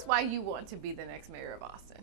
us why you want to be the next mayor of Austin.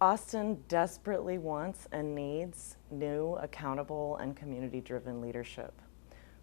Austin desperately wants and needs new, accountable, and community-driven leadership.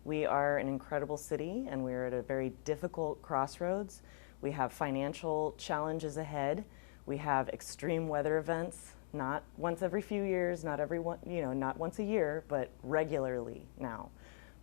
We are an incredible city, and we're at a very difficult crossroads. We have financial challenges ahead. We have extreme weather events, not once every few years, not not once a year, but regularly now.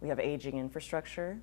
We have aging infrastructure.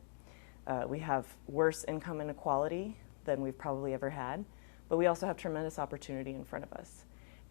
We have worse income inequality than we've probably ever had, but we also have tremendous opportunity in front of us.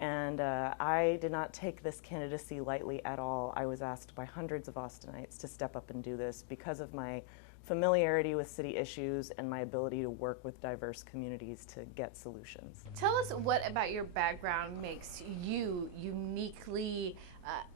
And I did not take this candidacy lightly at all. I was asked by hundreds of Austinites to step up and do this because of my familiarity with city issues and my ability to work with diverse communities to get solutions. Tell us what about your background makes you uniquely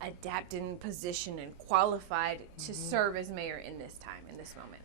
adapted and positioned and qualified to serve as mayor in this time, in this moment.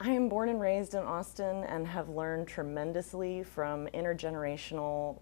I am born and raised in Austin and have learned tremendously from intergenerational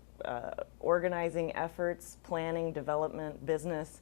organizing efforts, planning, development, business.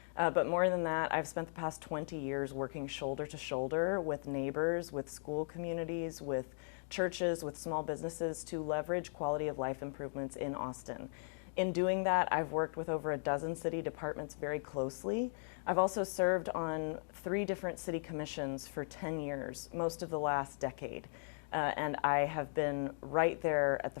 But more than that, I've spent the past 20 years working shoulder to shoulder with neighbors, with school communities, with churches, with small businesses to leverage quality of life improvements in Austin. In doing that, I've worked with over a dozen city departments very closely. I've also served on 3 different city commissions for 10 years, most of the last decade. And I have been right there at the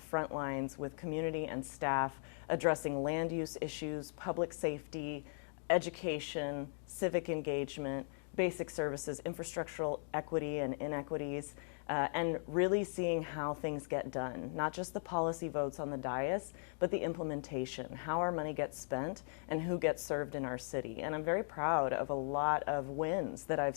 front lines with community and staff addressing land use issues, public safety, education, civic engagement, basic services, infrastructural equity and inequities, and really seeing how things get done. Not just the policy votes on the dais, but the implementation, how our money gets spent and who gets served in our city. And I'm very proud of a lot of wins that I've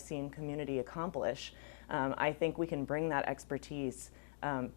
seen community accomplish. I think we can bring that expertise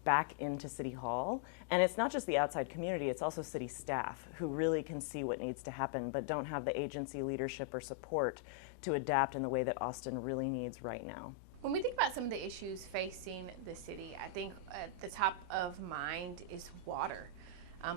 back into City Hall. And it's not just the outside community, it's also city staff who really can see what needs to happen but don't have the agency leadership or support to adapt in the way that Austin really needs right now. When we think about some of the issues facing the city, I think at the top of mind is water.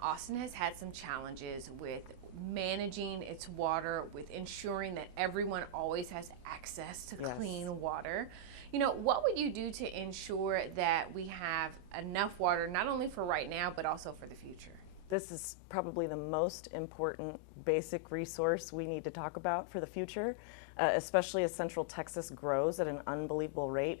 Austin has had some challenges with managing its water, with ensuring that everyone always has access to clean water. You know, what would you do to ensure that we have enough water, not only for right now, but also for the future? This is probably the most important basic resource we need to talk about for the future, especially as Central Texas grows at an unbelievable rate.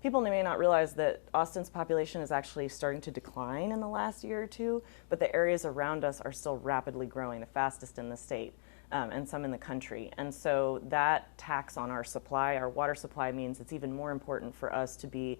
People may not realize that Austin's population is actually starting to decline in the last year or two, but the areas around us are still rapidly growing, the fastest in the state. And some in the country. And so that tax on our supply, our water supply, means it's even more important for us to be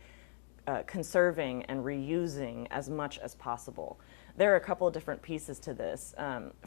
conserving and reusing as much as possible. There are a couple of different pieces to this.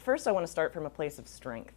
First, I want to start from a place of strength.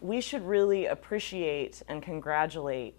We should really appreciate and congratulate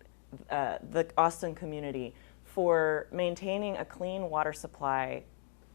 the Austin community for maintaining a clean water supply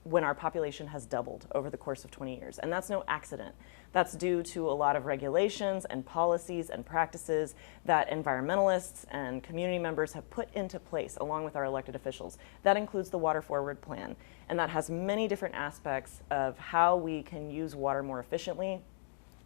when our population has doubled over the course of 20 years. And that's no accident. That's due to a lot of regulations and policies and practices that environmentalists and community members have put into place along with our elected officials. That includes the Water Forward Plan. And that has many different aspects of how we can use water more efficiently.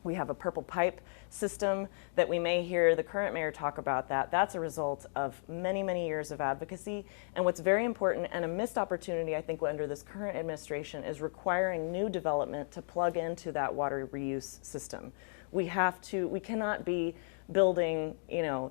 We have a purple pipe system that we may hear the current mayor talk about that. That's a result of many, many years of advocacy. And what's very important and a missed opportunity, I think, under this current administration is requiring new development to plug into that water reuse system. We cannot be building,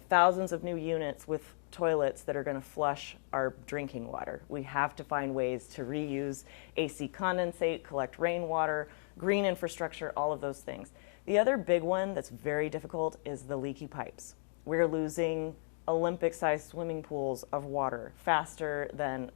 thousands of new units with toilets that are going to flush our drinking water. We have to find ways to reuse AC condensate, collect rainwater, green infrastructure, all of those things. The other big one that's very difficult is the leaky pipes. We're losing Olympic-sized swimming pools of water faster than,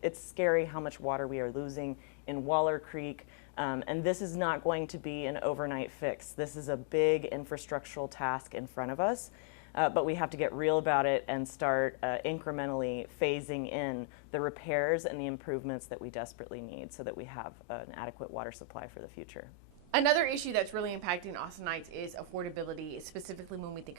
it's scary how much water we are losing in Waller Creek. And this is not going to be an overnight fix. This is a big infrastructural task in front of us. But we have to get real about it and start incrementally phasing in the repairs and the improvements that we desperately need so that we have an adequate water supply for the future. Another issue that's really impacting Austinites is affordability, specifically when we think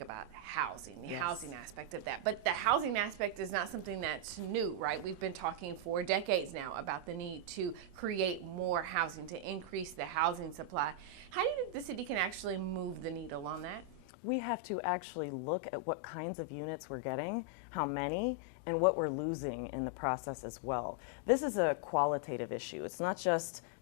about housing, the housing aspect of that. But the housing aspect is not something that's new, right? We've been talking for decades now about the need to create more housing, to increase the housing supply. How do you think the city can actually move the needle on that? We have to actually look at what kinds of units we're getting, how many, and what we're losing in the process as well. This is a qualitative issue. It's not just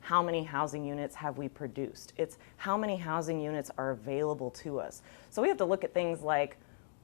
how many housing units have we produced, it's how many housing units are available to us. So we have to look at things like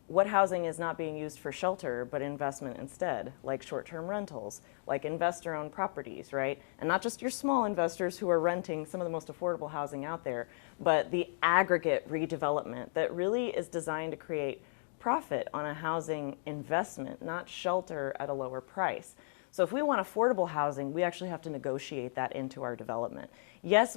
what housing is not being used for shelter but investment instead, like short-term rentals, like investor-owned properties, right? And not just your small investors who are renting some of the most affordable housing out there, but the aggregate redevelopment that really is designed to create profit on a housing investment, not shelter at a lower price. So if we want affordable housing, we actually have to negotiate that into our development. Yes,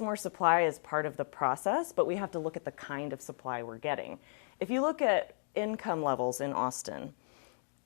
more supply is part of the process, but we have to look at the kind of supply we're getting. If you look at income levels in Austin,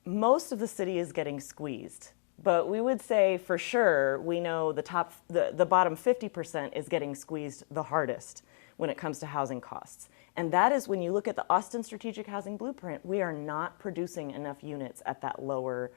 most of the city is getting squeezed, but we would say for sure we know the bottom 50% is getting squeezed the hardest when it comes to housing costs. And that is when you look at the Austin Strategic Housing Blueprint, we are not producing enough units at that lower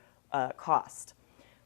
cost.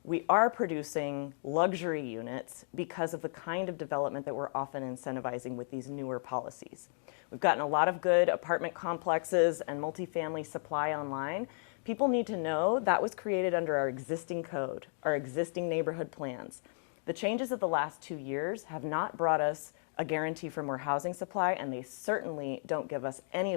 We are producing luxury units because of the kind of development that we're often incentivizing with these newer policies. We've gotten a lot of good apartment complexes and multifamily supply online. People need to know that was created under our existing code, our existing neighborhood plans. The changes of the last 2 years have not brought us a guarantee for more housing supply, and they certainly don't give us any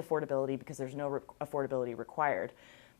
affordability because there's no affordability required.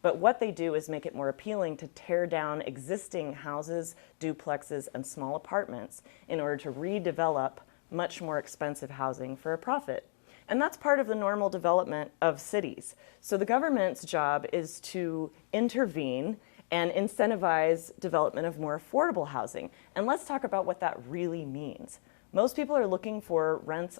But what they do is make it more appealing to tear down existing houses, duplexes, and small apartments in order to redevelop much more expensive housing for a profit. And that's part of the normal development of cities. So the government's job is to intervene and incentivize development of more affordable housing. And let's talk about what that really means. Most people are looking for rents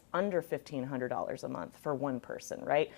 under $1,500 a month for one person, right?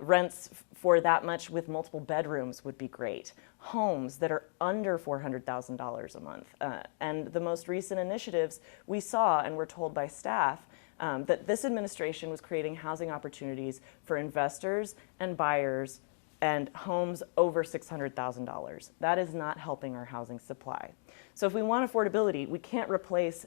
Rents for that much with multiple bedrooms would be great. Homes that are under $400,000 a month. And the most recent initiatives we saw and were told by staff that this administration was creating housing opportunities for investors and buyers and homes over $600,000. That is not helping our housing supply. So if we want affordability, we can't replace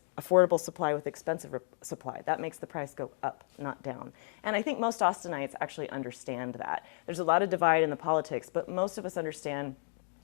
affordable supply with expensive supply. That makes the price go up, not down. And I think most Austinites actually understand that. There's a lot of divide in the politics, but most of us understand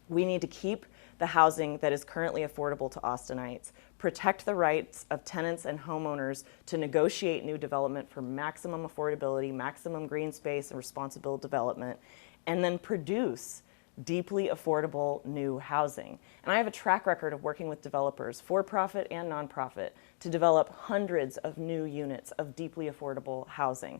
we need to keep the housing that is currently affordable to Austinites, protect the rights of tenants and homeowners to negotiate new development for maximum affordability, maximum green space, and responsible development, and then produce deeply affordable new housing. And I have a track record of working with developers, for-profit and nonprofit, to develop hundreds of new units of deeply affordable housing.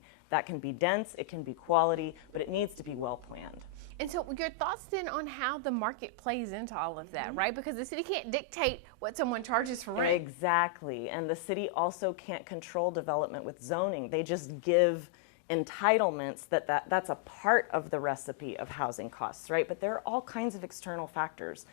That can be dense, it can be quality, but it needs to be well planned. And so your thoughts then on how the market plays into all of that, right? Because the city can't dictate what someone charges for rent. Exactly, and the city also can't control development with zoning. They just give entitlements that's a part of the recipe of housing costs, right? But there are all kinds of external factors.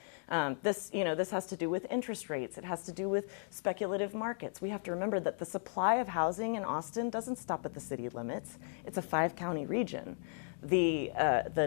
This has to do with interest rates. It has to do with speculative markets. We have to remember that the supply of housing in Austin doesn't stop at the city limits. It's a 5-county region. The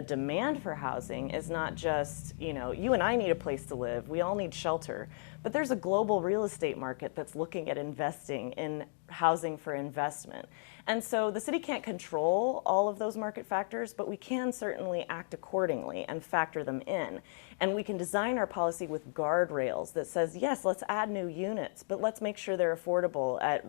demand for housing is not just, you and I need a place to live. We all need shelter. But there's a global real estate market that's looking at investing in housing for investment. And so the city can't control all of those market factors, but we can certainly act accordingly and factor them in. And we can design our policy with guardrails that says, yes, let's add new units, but let's make sure they're affordable at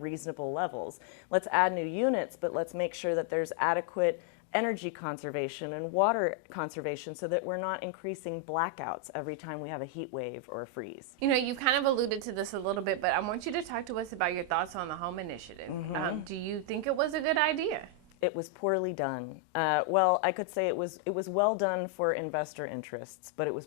reasonable levels. Let's add new units, but let's make sure that there's adequate energy conservation and water conservation so that we're not increasing blackouts every time we have a heat wave or a freeze. You've kind of alluded to this a little bit, but I want you to talk to us about your thoughts on the home initiative. Mm-hmm. Do you think it was a good idea? It was poorly done. Well, I could say it was well done for investor interests, but it was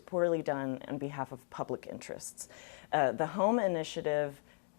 poorly done on behalf of public interests. The home initiative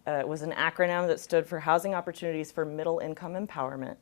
was an acronym that stood for Housing Opportunities for Middle Income Empowerment.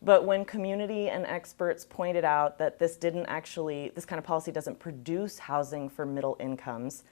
But when community and experts pointed out that this kind of policy doesn't produce housing for middle incomes,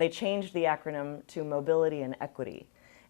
they changed the acronym to Mobility and Equity.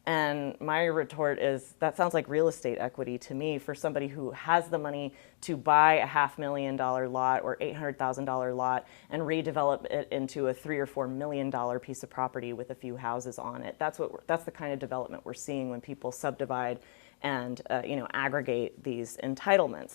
And my retort is, that sounds like real estate equity to me for somebody who has the money to buy a $500,000 lot or $800,000 lot and redevelop it into a $3 or $4 million piece of property with a few houses on it. That's the kind of development we're seeing when people subdivide and aggregate these entitlements.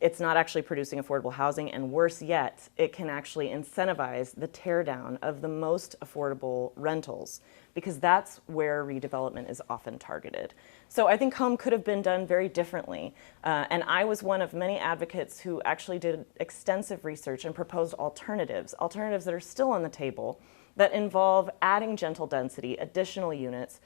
It's not actually producing affordable housing, and worse yet, it can actually incentivize the tear down of the most affordable rentals, because that's where redevelopment is often targeted. So I think home could have been done very differently. And I was one of many advocates who actually did extensive research and proposed alternatives that are still on the table, that involve adding gentle density, additional units,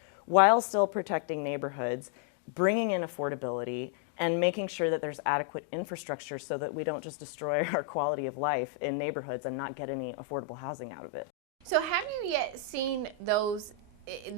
while still protecting neighborhoods, bringing in affordability, and making sure that there's adequate infrastructure so that we don't just destroy our quality of life in neighborhoods and not get any affordable housing out of it. So have you yet seen those,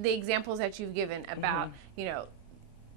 the examples that you've given about, you know,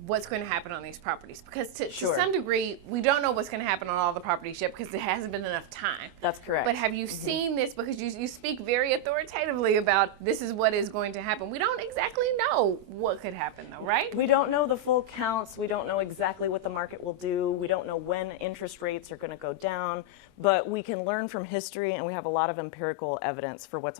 what's going to happen on these properties? Because to some degree, we don't know what's going to happen on all the properties yet because there hasn't been enough time. That's correct. But have you seen this? Because you speak very authoritatively about this is what is going to happen. We don't exactly know what could happen though, right? We don't know the full counts. We don't know exactly what the market will do. We don't know when interest rates are going to go down. But we can learn from history, and we have a lot of empirical evidence for what's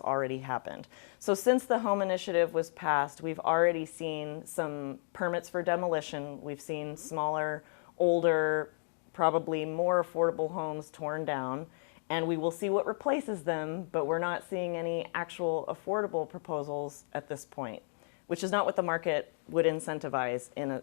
already happened. So since the home initiative was passed, we've already seen some permits for demolition. We've seen smaller, older, probably more affordable homes torn down, and we will see what replaces them, but we're not seeing any actual affordable proposals at this point, which is not what the market would incentivize in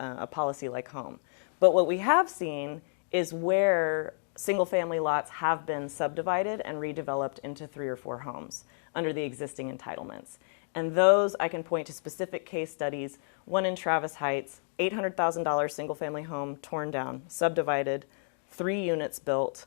a policy like home. But what we have seen is where single-family lots have been subdivided and redeveloped into 3 or 4 homes under the existing entitlements. And those, I can point to specific case studies. One in Travis Heights, $800,000 single-family home torn down, subdivided, 3 units built,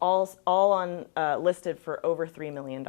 all on listed for over $3 million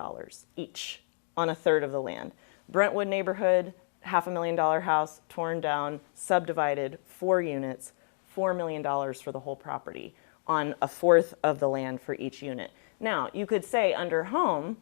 each on a third of the land. Brentwood neighborhood, $500,000 house, torn down, subdivided, 4 units, $4 million for the whole property on a fourth of the land for each unit. Now, you could say under home,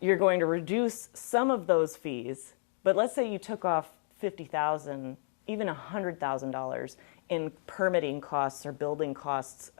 you're going to reduce some of those fees, but let's say you took off $50,000, even $100,000 in permitting costs or building costs,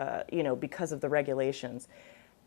because of the regulations.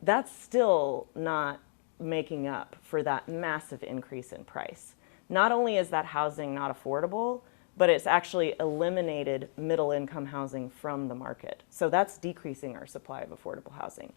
That's still not making up for that massive increase in price. Not only is that housing not affordable, but it's actually eliminated middle income housing from the market. So that's decreasing our supply of affordable housing.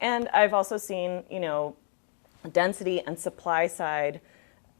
And I've also seen, density and supply side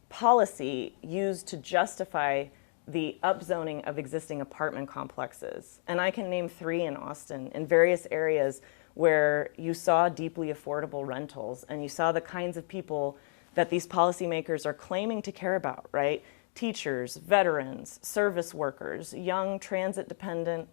policy used to justify the upzoning of existing apartment complexes. And I can name 3 in Austin in various areas where you saw deeply affordable rentals and you saw the kinds of people that these policymakers are claiming to care about, right? Teachers, veterans, service workers, young transit-dependent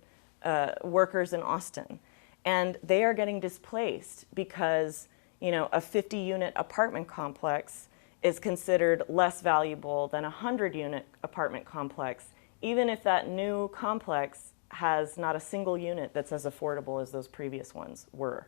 workers in Austin. And they are getting displaced because, a 50-unit apartment complex is considered less valuable than a 100-unit apartment complex, even if that new complex has not a single unit that's as affordable as those previous ones were.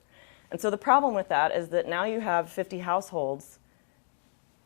And so the problem with that is that now you have 50 households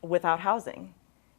without housing.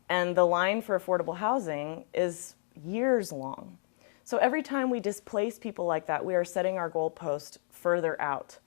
And the line for affordable housing is years long. So every time we displace people like that, we are setting our goalpost further out.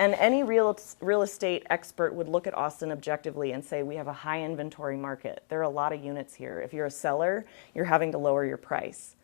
And any real estate expert would look at Austin objectively and say, we have a high inventory market. There are a lot of units here. If you're a seller, you're having to lower your price.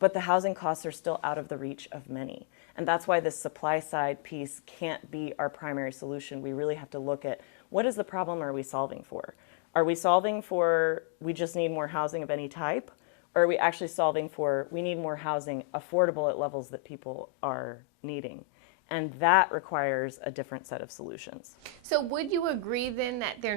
But the housing costs are still out of the reach of many. And that's why this supply side piece can't be our primary solution. We really have to look at what is the problem are we solving for? Are we solving for we just need more housing of any type? Or are we actually solving for we need more housing affordable at levels that people are needing? And that requires a different set of solutions. So would you agree then that there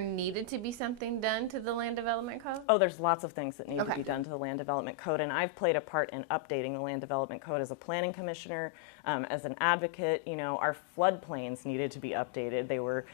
needed to be something done to the Land Development Code? Oh, there's lots of things that need to be done to the Land Development Code, and I've played a part in updating the Land Development Code as a planning commissioner, as an advocate. Our floodplains needed to be updated. They were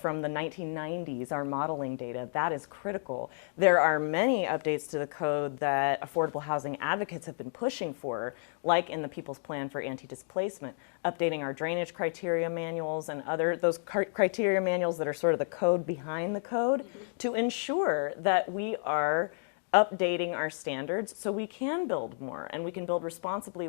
from the 1990s, our modeling data. That is critical. There are many updates to the code that affordable housing advocates have been pushing for, like in the People's Plan for Anti-Displacement, updating our drainage criteria manuals and those criteria manuals that are sort of the code behind the code to ensure that we are updating our standards so we can build more and we can build responsibly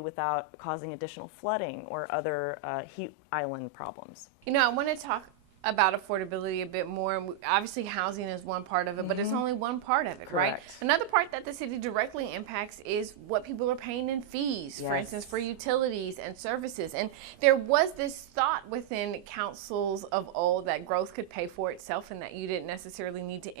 without causing additional flooding or other heat island problems. I want to talk about affordability a bit more. And obviously, housing is one part of it, but it's only one part of it, right? Another part that the city directly impacts is what people are paying in fees, for instance, for utilities and services. And there was this thought within councils of old that growth could pay for itself and that you didn't necessarily need to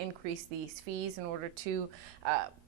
increase these fees in order to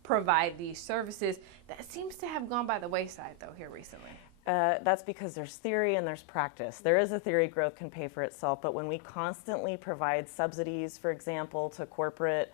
provide these services. That seems to have gone by the wayside, though, here recently. That's because there's theory and there's practice. There is a theory growth can pay for itself, but when we constantly provide subsidies, for example, to corporate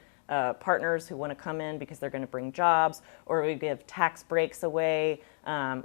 partners who want to come in because they're going to bring jobs, or we give tax breaks away,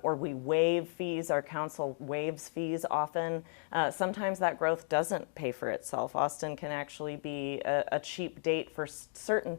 or we waive fees, our council waives fees often, sometimes that growth doesn't pay for itself. Austin can actually be a cheap date for certain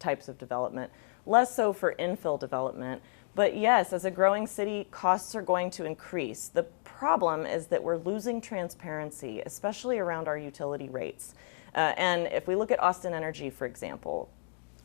types of development, less so for infill development. But yes, as a growing city, costs are going to increase. The problem is that we're losing transparency, especially around our utility rates. And if we look at Austin Energy, for example,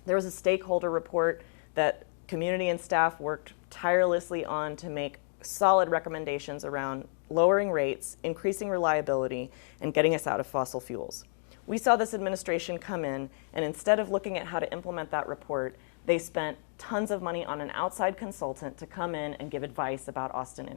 there was a stakeholder report that community and staff worked tirelessly on to make solid recommendations around lowering rates, increasing reliability, and getting us out of fossil fuels. We saw this administration come in, and instead of looking at how to implement that report, they spent tons of money on an outside consultant to come in and give advice about Austin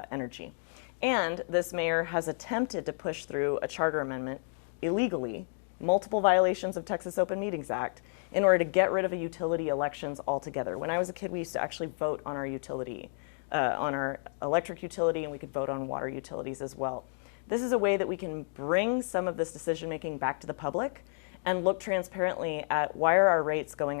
Energy. And this mayor has attempted to push through a charter amendment illegally, multiple violations of Texas Open Meetings Act, in order to get rid of utility elections altogether. When I was a kid, we used to actually vote on our utility, on our electric utility, and we could vote on water utilities as well. This is a way that we can bring some of this decision-making back to the public and look transparently at why are our rates going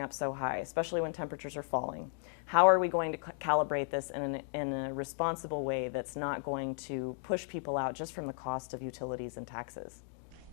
up so high, especially when temperatures are falling. How are we going to calibrate this in a responsible way that's not going to push people out just from the cost of utilities and taxes?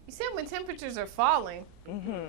You said when temperatures are falling.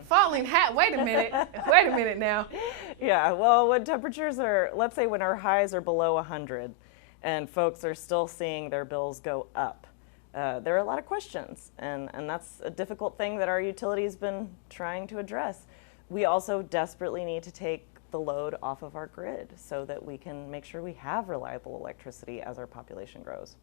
Falling, wait a minute now. Yeah, well, when temperatures are, let's say when our highs are below 100 and folks are still seeing their bills go up. There are a lot of questions, and that's a difficult thing that our utility has been trying to address. We also desperately need to take the load off of our grid so that we can make sure we have reliable electricity as our population grows.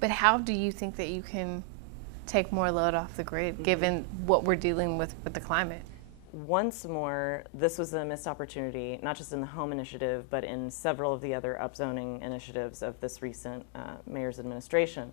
But how do you think that you can take more load off the grid, given what we're dealing with the climate? Once more, this was a missed opportunity, not just in the home initiative, but in several of the other upzoning initiatives of this recent mayor's administration.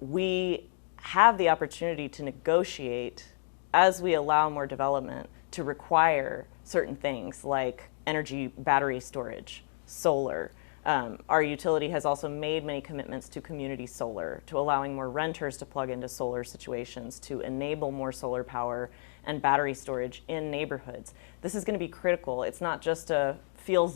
We have the opportunity to negotiate as we allow more development to require certain things like energy battery storage, solar. Our utility has also made many commitments to community solar, to allowing more renters to plug into solar situations, to enable more solar power and battery storage in neighborhoods. This is going to be critical. It's not just a feels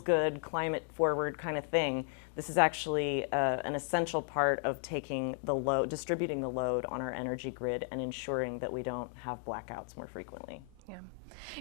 good, climate forward kind of thing. This is actually an essential part of taking the load, distributing the load on our energy grid and ensuring that we don't have blackouts more frequently. Yeah.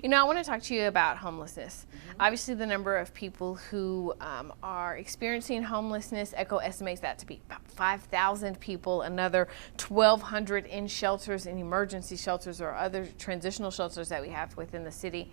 You know, I want to talk to you about homelessness. Obviously, the number of people who are experiencing homelessness, ECHO estimates that to be about 5,000 people, another 1,200 in shelters, in emergency shelters or other transitional shelters that we have within the city.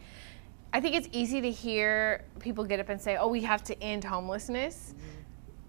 I think it's easy to hear people get up and say, oh, we have to end homelessness.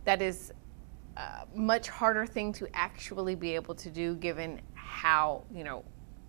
That is a much harder thing to actually be able to do, given how,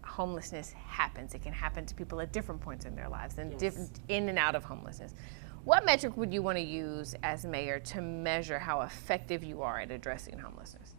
homelessness happens. It can happen to people at different points in their lives and different in and out of homelessness. What metric would you want to use as mayor to measure how effective you are at addressing homelessness?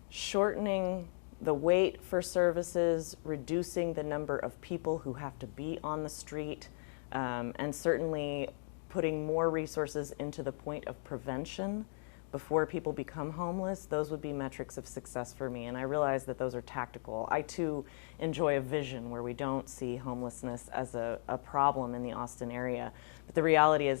Shortening the wait for services, reducing the number of people who have to be on the street, and certainly putting more resources into the point of prevention before people become homeless. Those would be metrics of success for me, and I realize that those are tactical. I too enjoy a vision where we don't see homelessness as a problem in the Austin area, but the reality is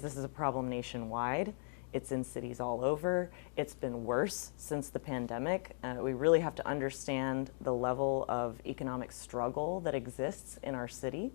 this is a problem nationwide. It's in cities all over. It's been worse since the pandemic. We really have to understand the level of economic struggle that exists in our city.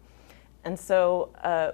And so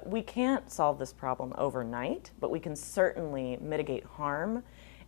we can't solve this problem overnight, but we can certainly mitigate harm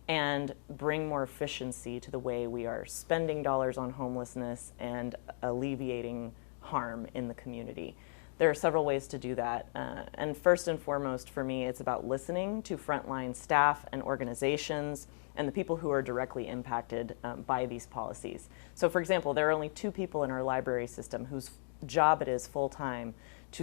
and bring more efficiency to the way we are spending dollars on homelessness and alleviating harm in the community. There are several ways to do that. And first and foremost for me, it's about listening to frontline staff and organizations and the people who are directly impacted by these policies. So for example, there are only 2 people in our library system whose job it is full-time to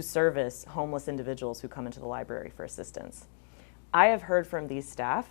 service homeless individuals who come into the library for assistance. I have heard from these staff,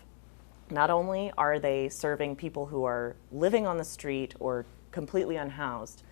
not only are they serving people who are living on the street or completely unhoused,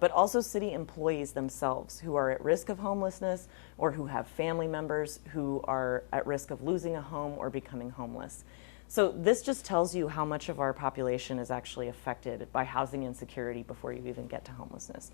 but also city employees themselves who are at risk of homelessness or who have family members who are at risk of losing a home or becoming homeless. So this just tells you how much of our population is actually affected by housing insecurity before you even get to homelessness.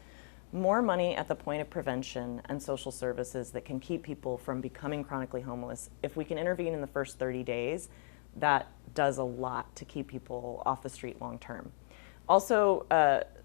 More money at the point of prevention and social services that can keep people from becoming chronically homeless. If we can intervene in the first 30 days, that does a lot to keep people off the street long term. Also,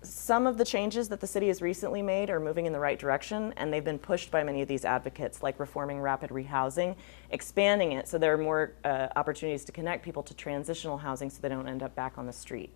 some of the changes that the city has recently made are moving in the right direction, and they've been pushed by many of these advocates, like reforming rapid rehousing, expanding it so there are more opportunities to connect people to transitional housing so they don't end up back on the street.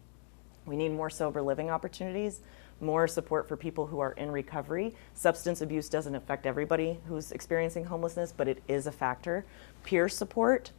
We need more sober living opportunities, more support for people who are in recovery. Substance abuse doesn't affect everybody who's experiencing homelessness, but it is a factor. Peer support.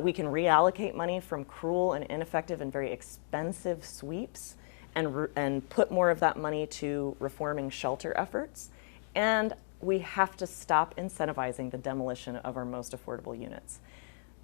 We can reallocate money from cruel and ineffective and very expensive sweeps and put more of that money to reforming shelter efforts. And we have to stop incentivizing the demolition of our most affordable units.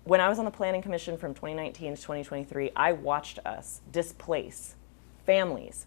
When I was on the Planning Commission from 2019 to 2023, I watched us displace families.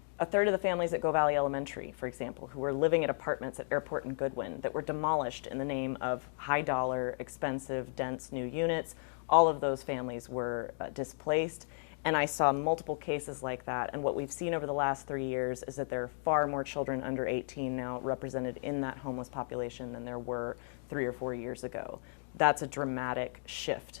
A third of the families at Goudeau Valley Elementary, for example, who were living at apartments at Airport and Goodwin that were demolished in the name of high dollar, expensive, dense new units. All of those families were displaced. And I saw multiple cases like that. And what we've seen over the last 3 years is that there are far more children under 18 now represented in that homeless population than there were 3 or 4 years ago. That's a dramatic shift.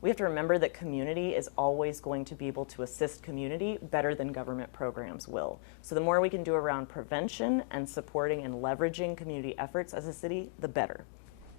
We have to remember that community is always going to be able to assist community better than government programs will. So the more we can do around prevention and supporting and leveraging community efforts as a city, the better.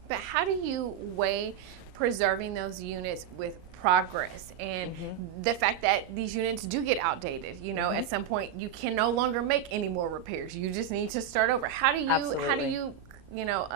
But how do you weigh preserving those units with progress and the fact that these units do get outdated? You know, at some point you can no longer make any more repairs. You just need to start over. How do you, you know,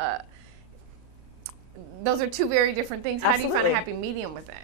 those are 2 very different things. How do you find a happy medium with that?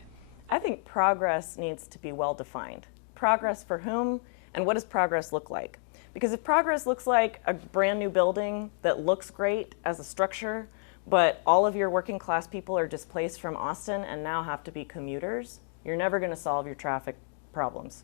I think progress needs to be well defined. Progress for whom, and what does progress look like? Because if progress looks like a brand new building that looks great as a structure, but all of your working class people are displaced from Austin and now have to be commuters, you're never going to solve your traffic problems.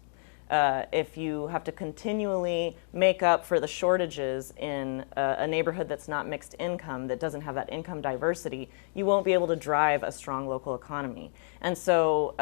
If you have to continually make up for the shortages in a neighborhood that's not mixed income, that doesn't have that income diversity, you won't be able to drive a strong local economy. And so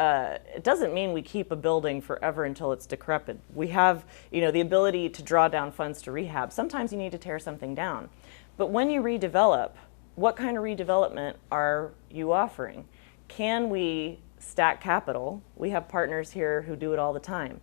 it doesn't mean we keep a building forever until it's decrepit. We have, you know, the ability to draw down funds to rehab. Sometimes you need to tear something down. But when you redevelop, what kind of redevelopment are you offering? Can we stack capital? We have partners here who do it all the time.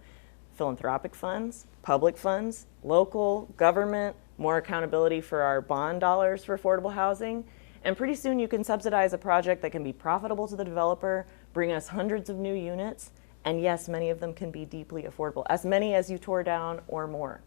Philanthropic funds, public funds, local, government, more accountability for our bond dollars for affordable housing. And pretty soon you can subsidize a project that can be profitable to the developer, bring us hundreds of new units, and yes, many of them can be deeply affordable, as many as you tore down or more.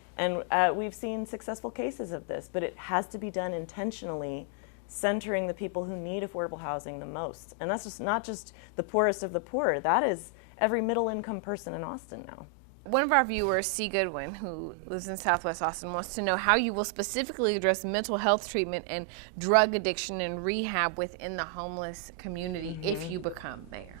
And we've seen successful cases of this, but it has to be done intentionally, centering the people who need affordable housing the most. And that's just not just the poorest of the poor, that is every middle income person in Austin now. One of our viewers, C. Goodwin, who lives in Southwest Austin, wants to know how you will specifically address mental health treatment and drug addiction and rehab within the homeless community if you become mayor.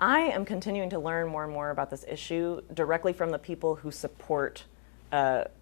I am continuing to learn more and more about this issue directly from the people who support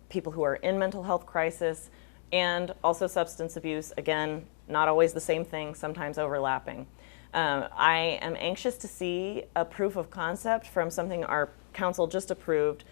people who are in mental health crisis and also substance abuse. Again, not always the same thing, sometimes overlapping. I am anxious to see a proof of concept from something our council just approved,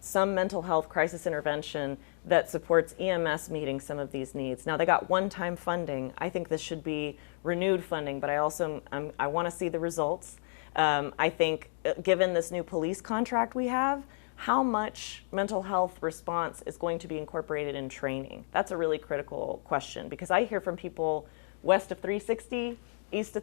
some mental health crisis intervention that supports EMS meeting some of these needs. Now, they got one-time funding. I think this should be renewed funding, but I also I want to see the results. I think given this new police contract we have, how much mental health response is going to be incorporated in training? That's a really critical question, because I hear from people west of 360, east of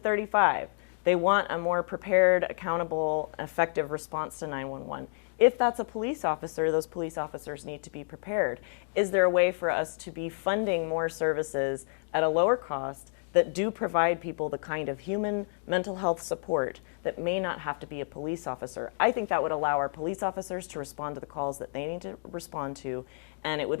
35. They want a more prepared, accountable, effective response to 911. If that's a police officer, those police officers need to be prepared. Is there a way for us to be funding more services at a lower cost that do provide people the kind of human mental health support that may not have to be a police officer? I think that would allow our police officers to respond to the calls that they need to respond to, and it would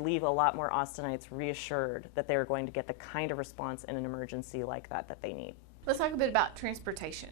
leave a lot more Austinites reassured that they are going to get the kind of response in an emergency like that they need. Let's talk a bit about transportation.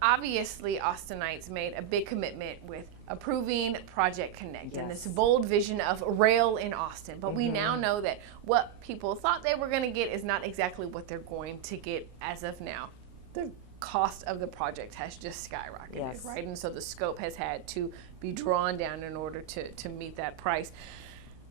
Obviously, Austinites made a big commitment with approving Project Connect and this bold vision of rail in Austin. But we now know that what people thought they were going to get is not exactly what they're going to get as of now. The cost of the project has just skyrocketed, right? And so the scope has had to be drawn down in order to meet that price.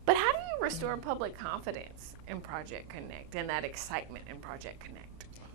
But how do you restore public confidence in Project Connect and that excitement in Project Connect?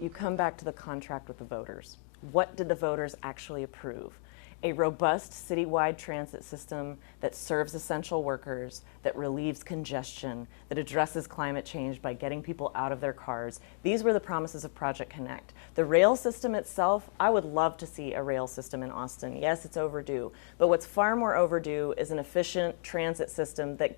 You come back to the contract with the voters. What did the voters actually approve? A robust citywide transit system that serves essential workers, that relieves congestion, that addresses climate change by getting people out of their cars. These were the promises of Project Connect. The rail system itself, I would love to see a rail system in Austin. Yes, it's overdue, but what's far more overdue is an efficient transit system that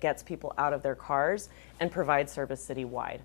gets people out of their cars and provides service citywide.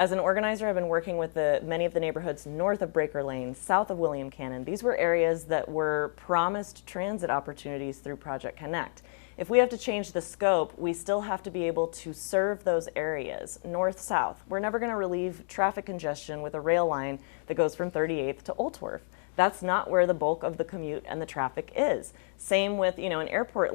As an organizer, I've been working with many of the neighborhoods north of Breaker Lane, south of William Cannon. These were areas that were promised transit opportunities through Project Connect. If we have to change the scope, we still have to be able to serve those areas, north-south. We're never going to relieve traffic congestion with a rail line that goes from 38th to Oltworth. That's not where the bulk of the commute and the traffic is. Same with, an airport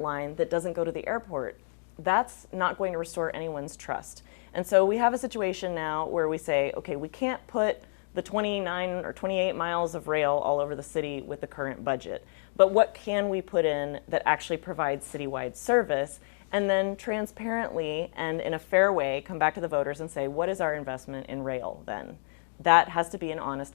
line that doesn't go to the airport. That's not going to restore anyone's trust. And so we have a situation now where we say, okay, we can't put the 29 or 28 miles of rail all over the city with the current budget, but what can we put in that actually provides citywide service, and then transparently and in a fair way come back to the voters and say, what is our investment in rail then? That has to be an honest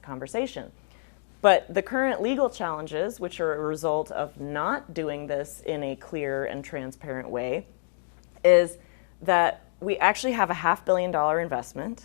conversation. But the current legal challenges, which are a result of not doing this in a clear and transparent way, is that we actually have a $500 million investment,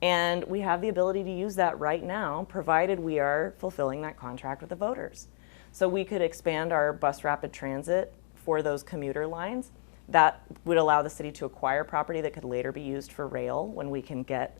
and we have the ability to use that right now, provided we are fulfilling that contract with the voters. So we could expand our bus rapid transit for those commuter lines. That would allow the city to acquire property that could later be used for rail when we can get,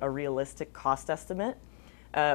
a realistic cost estimate.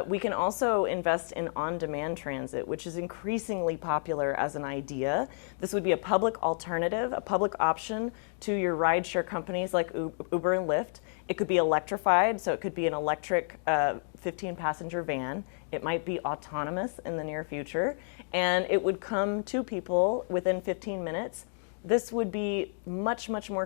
We can also invest in on-demand transit, which is increasingly popular as an idea. This would be a public alternative, a public option to your rideshare companies like Uber and Lyft. It could be electrified, so it could be an electric 15-passenger van. It might be autonomous in the near future, and it would come to people within 15 minutes. This would be much, much more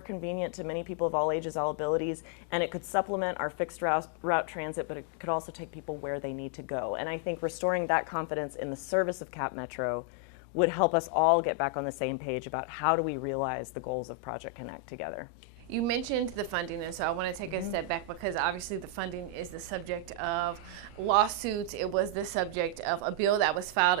convenient to many people of all ages, all abilities, and it could supplement our fixed route transit, but it could also take people where they need to go. And I think restoring that confidence in the service of Cap Metro would help us all get back on the same page about how do we realize the goals of Project Connect together. You mentioned the funding, and so I want to take a step back because obviously the funding is the subject of lawsuits. It was the subject of a bill that was filed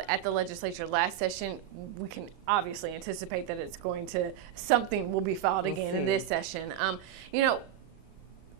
at the legislature last session. We can obviously anticipate that something will be filed again in this session.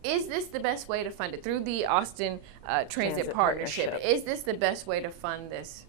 Is this the best way to fund it through the Austin Transit Partnership? Is this the best way to fund this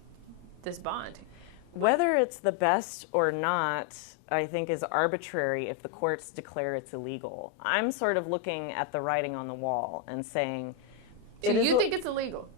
bond? Whether it's the best or not, I think is arbitrary if the courts declare it's illegal. I'm sort of looking at the writing on the wall and saying... So you think it's illegal?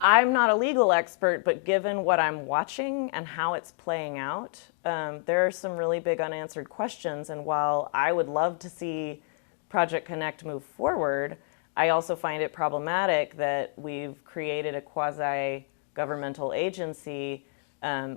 I'm not a legal expert, but given what I'm watching and how it's playing out, there are some really big unanswered questions. And while I would love to see Project Connect move forward, I also find it problematic that we've created a quasi-governmental agency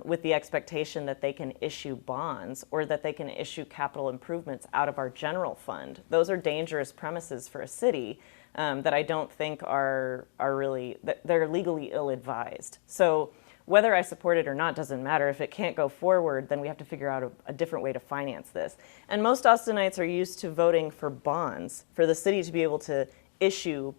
with the expectation that they can issue bonds or that they can issue capital improvements out of our general fund. Those are dangerous premises for a city that I don't think are really, they're legally ill-advised. So whether I support it or not doesn't matter. If it can't go forward, then we have to figure out a different way to finance this. And most Austinites are used to voting for bonds, for the city to be able to issue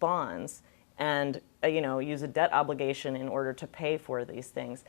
bonds and use a debt obligation in order to pay for these things.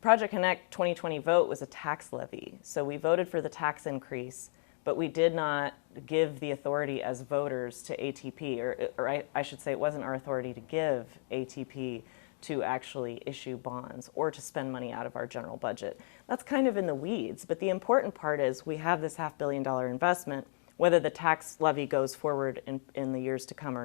Project Connect 2020 vote was a tax levy, so we voted for the tax increase, but we did not give the authority as voters to ATP, or I should say it wasn't our authority to give ATP to actually issue bonds or to spend money out of our general budget. That's kind of in the weeds, but the important part is we have this $500 million investment, whether the tax levy goes forward in the years to come or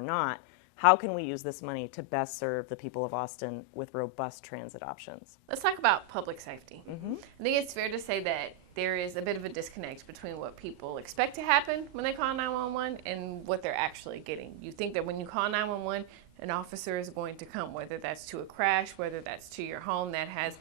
not. How can we use this money to best serve the people of Austin with robust transit options? Let's talk about public safety. I think it's fair to say that there is a bit of a disconnect between what people expect to happen when they call 911 and what they're actually getting. You think that when you call 911, an officer is going to come, whether that's to a crash, whether that's to your home that has,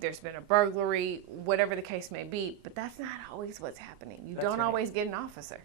there's been a burglary, whatever the case may be, but that's not always what's happening. You don't always get an officer.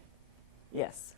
Yes,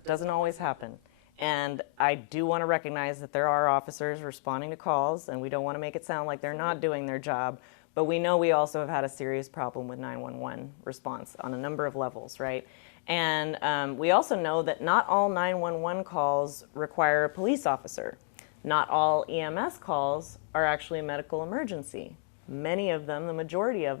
doesn't always happen. And I do want to recognize that there are officers responding to calls, and we don't want to make it sound like they're not doing their job, but we know we also have had a serious problem with 911 response on a number of levels, right? And we also know that not all 911 calls require a police officer. Not all EMS calls are actually a medical emergency. Many of them, the majority of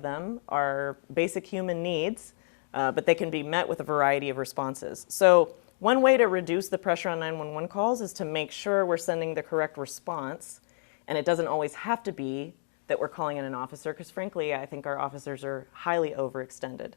them, are basic human needs, but they can be met with a variety of responses. So one way to reduce the pressure on 911 calls is to make sure we're sending the correct response, and it doesn't always have to be that we're calling in an officer, because frankly, I think our officers are highly overextended.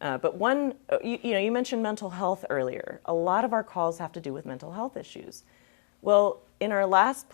But you mentioned mental health earlier. A lot of our calls have to do with mental health issues. Well, in our last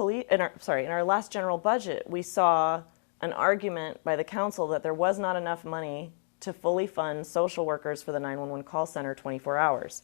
general budget, we saw an argument by the council that there was not enough money to fully fund social workers for the 911 call center 24 hours.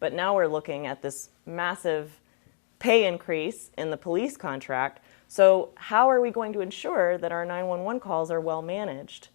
But now we're looking at this massive pay increase in the police contract. So how are we going to ensure that our 911 calls are well managed?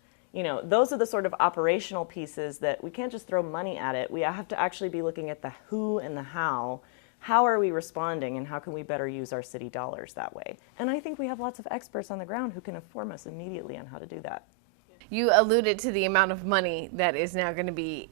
Those are the sort of operational pieces that we can't just throw money at it. We have to actually be looking at the who and the how. How are we responding, and how can we better use our city dollars that way? And I think we have lots of experts on the ground who can inform us immediately on how to do that. You alluded to the amount of money that is now going to be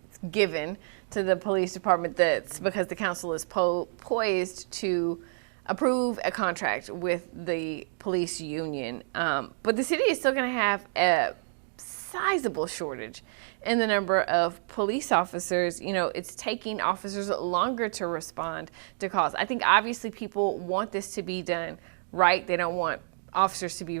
given to the police department. That's because the council is poised to approve a contract with the police union. But the city is still going to have a sizable shortage in the number of police officers. It's taking officers longer to respond to calls. I think obviously people want this to be done right. They don't want officers to be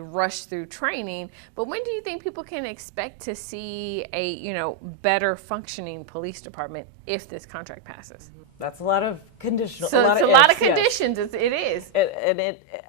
rushed through training, but when do you think people can expect to see a better functioning police department if this contract passes? That's a lot of conditional. So it's a lot of conditions. Yes. It is.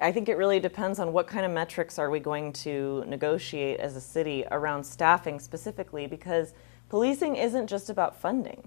I think it really depends on what kind of metrics are we going to negotiate as a city around staffing specifically, because policing isn't just about funding.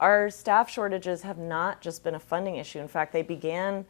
Our staff shortages have not just been a funding issue. In fact, they began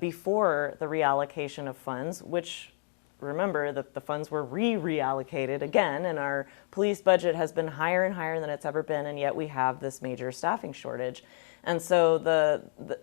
before the reallocation of funds, which, remember, that the funds were reallocated again, and our police budget has been higher and higher than it's ever been, and yet we have this major staffing shortage. And so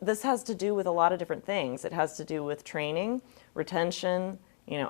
this has to do with a lot of different things. It has to do with training, retention,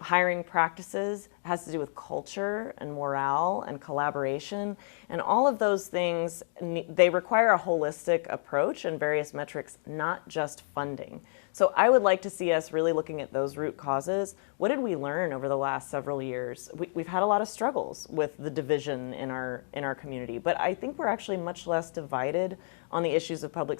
hiring practices. It has to do with culture and morale and collaboration. And all of those things, they require a holistic approach and various metrics, not just funding. So I would like to see us really looking at those root causes. What did we learn over the last several years? We've had a lot of struggles with the division in our community, but I think we're actually much less divided on the issues of public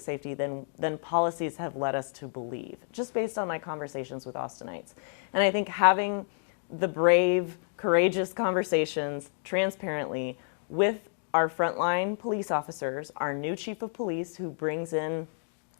safety than policies have led us to believe, just based on my conversations with Austinites. And I think having the brave, courageous conversations transparently with our frontline police officers, our new chief of police who brings in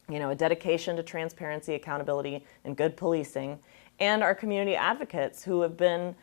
a dedication to transparency, accountability, and good policing, and our community advocates who have been,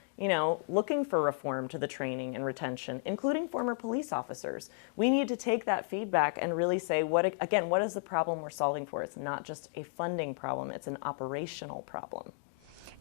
looking for reform to the training and retention, including former police officers. We need to take that feedback and really say, what is the problem we're solving for? It's not just a funding problem, it's an operational problem.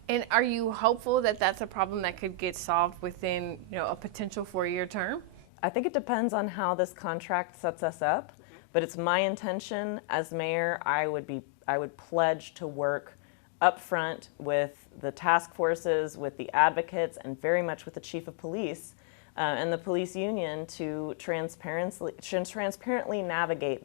And are you hopeful that that's a problem that could get solved within, a potential 4-year term? I think it depends on how this contract sets us up. But it's my intention as mayor, I would pledge to work up front with the task forces, with the advocates, and very much with the chief of police and the police union to transparently navigate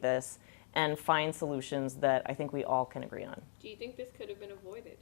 this and find solutions that I think we all can agree on. Do you think this could have been avoided?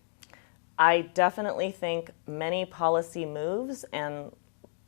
I definitely think many policy moves and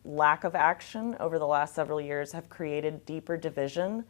lack of action over the last several years have created deeper division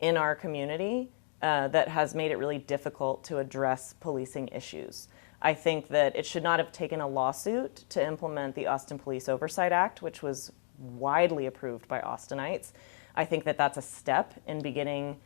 in our community that has made it really difficult to address policing issues. I think that it should not have taken a lawsuit to implement the Austin Police Oversight Act, which was widely approved by Austinites. I think that that's a step in beginning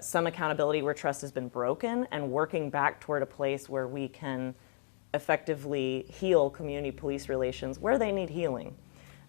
some accountability where trust has been broken and working back toward a place where we can effectively heal community police relations where they need healing.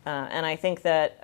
And I think that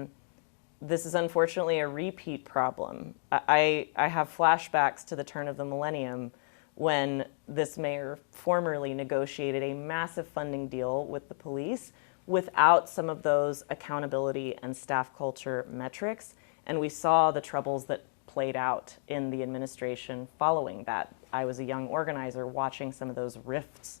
this is unfortunately a repeat problem. I have flashbacks to the turn of the millennium when this mayor formerly negotiated a massive funding deal with the police without some of those accountability and staff culture metrics. And we saw the troubles that played out in the administration following that. I was a young organizer watching some of those rifts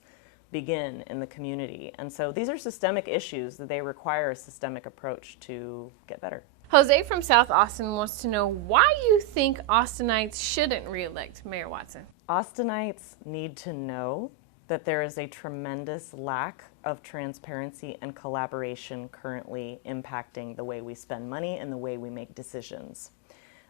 begin in the community. And so these are systemic issues that they require a systemic approach to get better. Jose from South Austin wants to know why you think Austinites shouldn't re-elect Mayor Watson. Austinites need to know that there is a tremendous lack of transparency and collaboration currently impacting the way we spend money and the way we make decisions.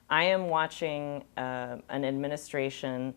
I am watching an administration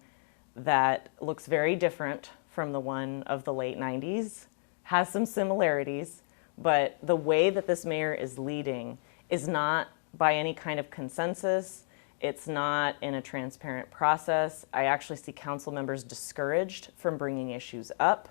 that looks very different from the one of the late 90s, has some similarities, but the way that this mayor is leading is not by any kind of consensus. It's not in a transparent process. I actually see council members discouraged from bringing issues up,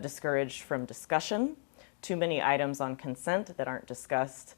discouraged from discussion. Too many items on consent that aren't discussed,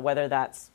whether that's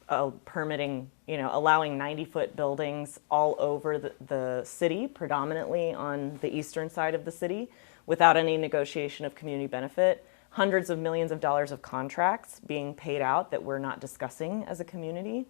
permitting, allowing 90-foot buildings all over the city, predominantly on the eastern side of the city, without any negotiation of community benefit. Hundreds of millions of dollars of contracts being paid out that we're not discussing as a community.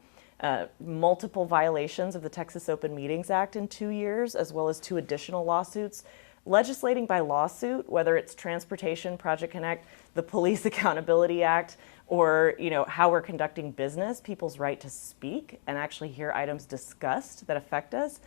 Multiple violations of the Texas Open Meetings Act in 2 years, as well as 2 additional lawsuits. Legislating by lawsuit, whether it's Transportation, Project Connect, the Police Accountability Act, or how we're conducting business, people's right to speak and actually hear items discussed that affect us.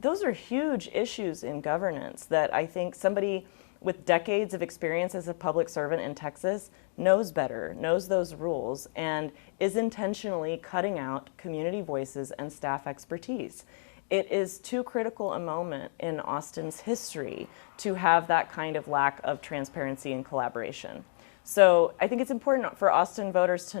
Those are huge issues in governance that I think somebody with decades of experience as a public servant in Texas knows better, knows those rules, and is intentionally cutting out community voices and staff expertise. It is too critical a moment in Austin's history to have that kind of lack of transparency and collaboration. So I think it's important for Austin voters to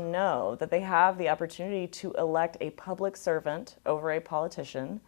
know that they have the opportunity to elect a public servant over a politician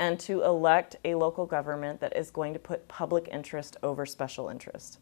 and to elect a local government that is going to put public interest over special interest.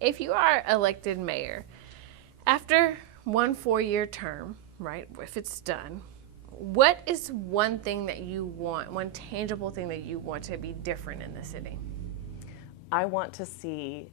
If you are elected mayor, after 1 4-year term, right, if it's done, what is one thing that you want, one tangible thing that you want to be different in the city? I want to see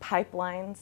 pipelines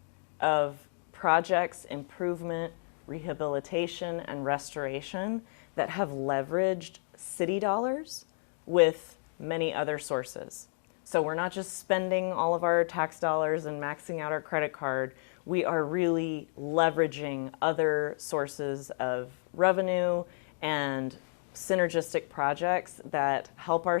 of projects, improvement, rehabilitation, and restoration that have leveraged city dollars with many other sources. So we're not just spending all of our tax dollars and maxing out our credit card. We are really leveraging other sources of revenue and synergistic projects that help our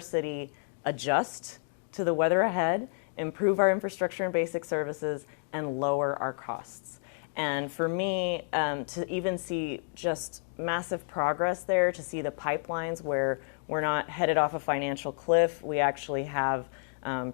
city adjust to the weather ahead, improve our infrastructure and basic services, and lower our costs. And for me, to even see just massive progress there, to see the pipelines where we're not headed off a financial cliff, we actually have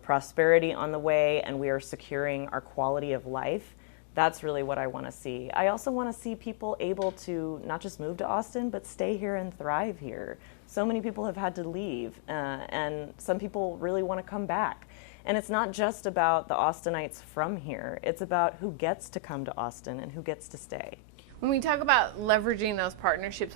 prosperity on the way, and we are securing our quality of life. That's really what I want to see. I also want to see people able to not just move to Austin, but stay here and thrive here. So many people have had to leave, and some people really want to come back. And it's not just about the Austinites from here. It's about who gets to come to Austin and who gets to stay. When we talk about leveraging those partnerships,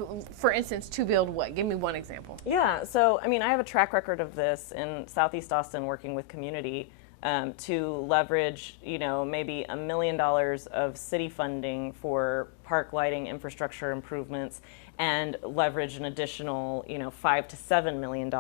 for instance, to build what? Give me one example. Yeah, so I have a track record of this in Southeast Austin working with community to leverage, maybe $1 million of city funding for park lighting infrastructure improvements and leverage an additional, $5 to $7 million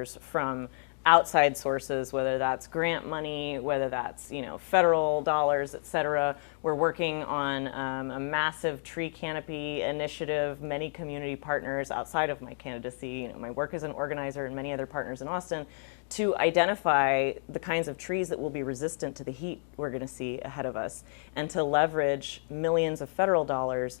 from outside sources, whether that's grant money, whether that's federal dollars, et cetera. We're working on a massive tree canopy initiative, many community partners outside of my candidacy, my work as an organizer and many other partners in Austin, to identify the kinds of trees that will be resistant to the heat we're going to see ahead of us, and to leverage millions of federal dollars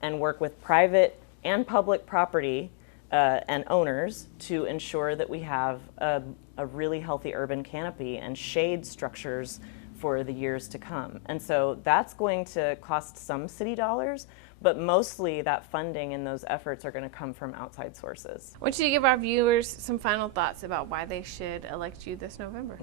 and work with private and public property and owners to ensure that we have a a really healthy urban canopy and shade structures for the years to come. And so that's going to cost some city dollars, but mostly that funding and those efforts are going to come from outside sources. I want you to give our viewers some final thoughts about why they should elect you this November.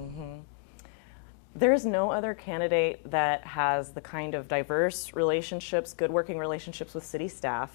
There is no other candidate that has the kind of diverse relationships, good working relationships with city staff,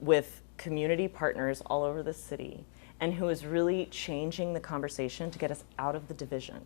with community partners all over the city, and who is really changing the conversation to get us out of the division.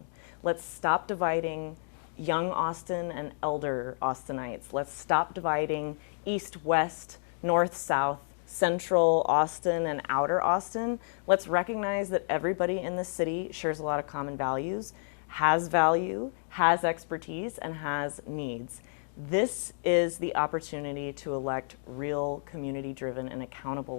Let's stop dividing young Austin and elder Austinites. Let's stop dividing east-west, north-south, central Austin and outer Austin. Let's recognize that everybody in the city shares a lot of common values, has value, has expertise, and has needs. This is the opportunity to elect real community-driven and accountable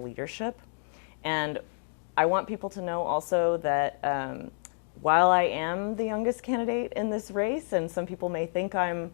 leadership. And I want people to know also that while I am the youngest candidate in this race, and some people may think I'm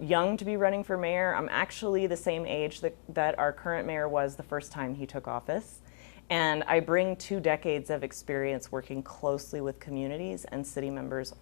young to be running for mayor, I'm actually the same age that our current mayor was the first time he took office. And I bring 2 decades of experience working closely with communities and city members,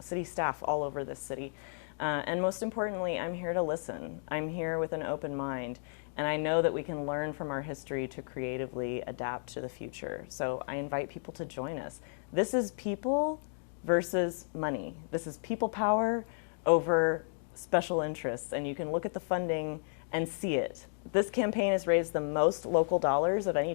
city staff all over this city. And most importantly, I'm here to listen. I'm here with an open mind. And I know that we can learn from our history to creatively adapt to the future. So I invite people to join us. This is people versus money. This is people power over special interests. And you can look at the funding and see it. This campaign has raised the most local dollars of any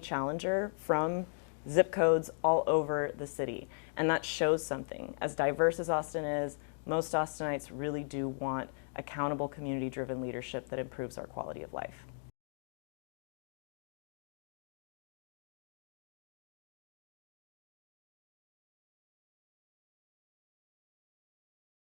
challenger from zip codes all over the city. And that shows something. As diverse as Austin is, most Austinites really do want accountable, community-driven leadership that improves our quality of life.